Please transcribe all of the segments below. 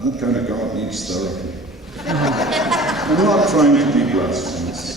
That kind of God needs therapy. I'm not trying to be blasphemous.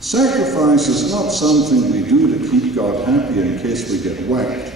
Sacrifice is not something we do to keep God happy in case we get whacked.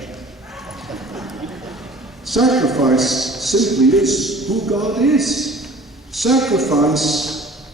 Sacrifice simply is who God is. Sacrifice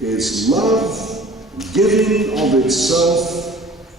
is love giving of itself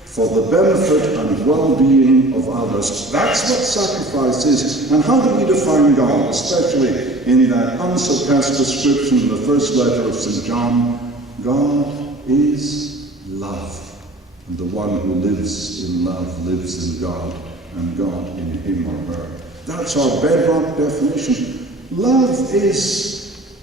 for the benefit and well-being of others. That's what sacrifice is. And how do we define God, especially in that unsurpassed description in the first letter of St. John? God is love. And the one who lives in love lives in God, and God in him or her. That's our bedrock definition. Love is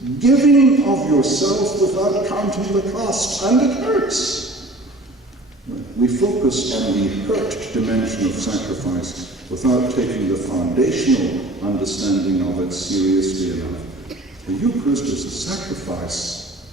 giving of yourself without counting the cost, and it hurts. We focus on the hurt dimension of sacrifice without taking the foundational understanding of it seriously enough. The Eucharist is a sacrifice,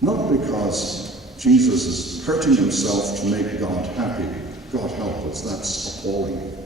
not because Jesus is hurting himself to make God happy. God help us, that's appalling.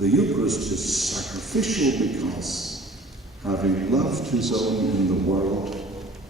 The Eucharist is sacrificial because, having loved his own in the world,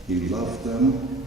he loved them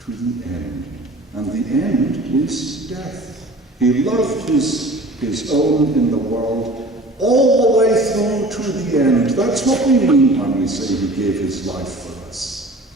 to the end. And the end is death. He loved his own in the world all the way through to the end. That's what we mean when we say he gave his life for us.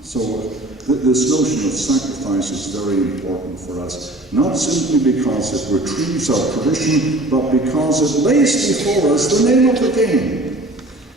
So this notion of sacrifice is very important for us, not simply because it retrieves our tradition, but because it lays before us the name of the King.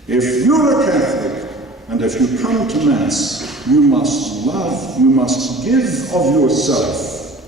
If you're a Catholic, and if you come to Mass, you must love, you must give of yourself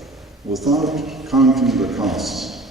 without counting the cost.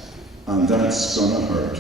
And that's going to hurt.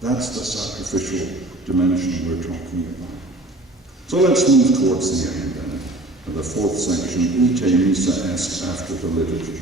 That's the sacrificial dimension we're talking about. So let's move towards the end then. The fourth section, Ite Missa Est, after the liturgy.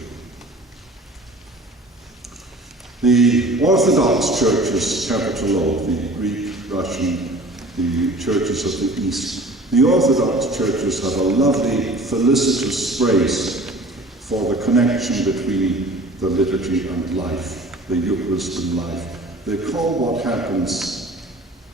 The Orthodox churches, capital O, the Greek, Russian, the churches of the East, the Orthodox churches have a lovely, felicitous phrase for the connection between the liturgy and life, the Eucharist and life. They call what happens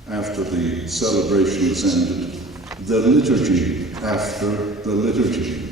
after the celebration is ended the liturgy after the liturgy.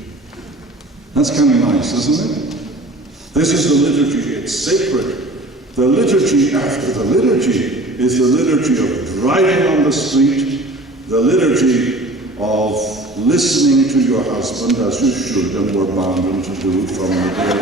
That's kind of nice, isn't it? This is the liturgy, it's sacred. The liturgy after the liturgy is the liturgy of driving on the street, the liturgy of listening to your husband, as you should and were bounden to do from the day.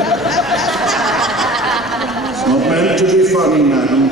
It's not meant to be funny, madam.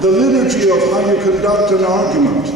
The liturgy of how you conduct an argument,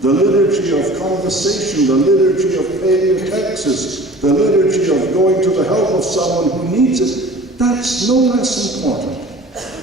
the liturgy of conversation, the liturgy of paying your taxes, the liturgy of going to the help of someone who needs it, that's no less important.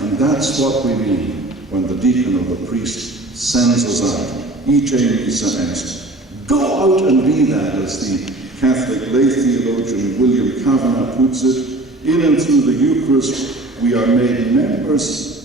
And that's what we mean when the deacon or the priest sends us out. Ite Missa Est. Go out and be that, as the Catholic lay theologian William Kavanagh puts it. In and through the Eucharist, we are made members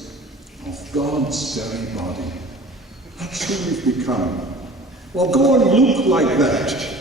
of God's very body. That's who we've become. Well, go and look like that.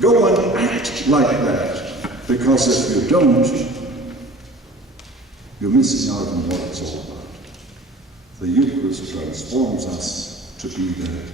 Go and act like that. Because if you don't, you're missing out on what it's all about. The Eucharist transforms us to be that.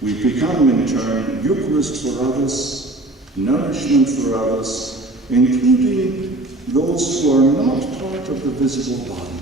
We become, in turn, Eucharist for others, nourishment for others, including those who are not part of the visible body.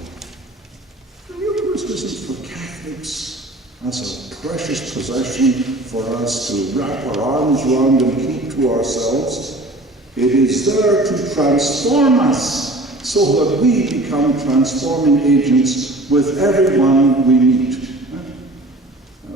The Eucharist isn't for Catholics as a precious possession for us to wrap our arms around and keep to ourselves. It is there to transform us so that we become transforming agents with everyone we meet.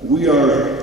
We are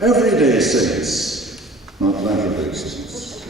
everyday saints, not latter-day saints.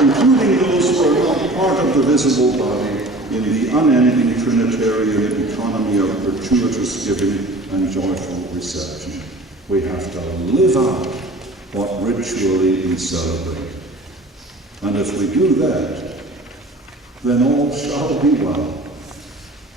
Including those who are not part of the visible body in the unending Trinitarian economy of gratuitous giving and joyful reception. We have to live out what ritually we celebrate. And if we do that, then all shall be well.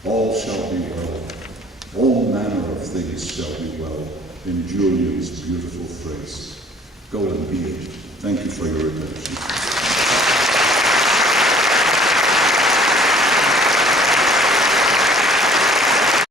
All shall be well. All manner of things shall be well, in Julian's beautiful phrase. Go and be it. Thank you for your attention.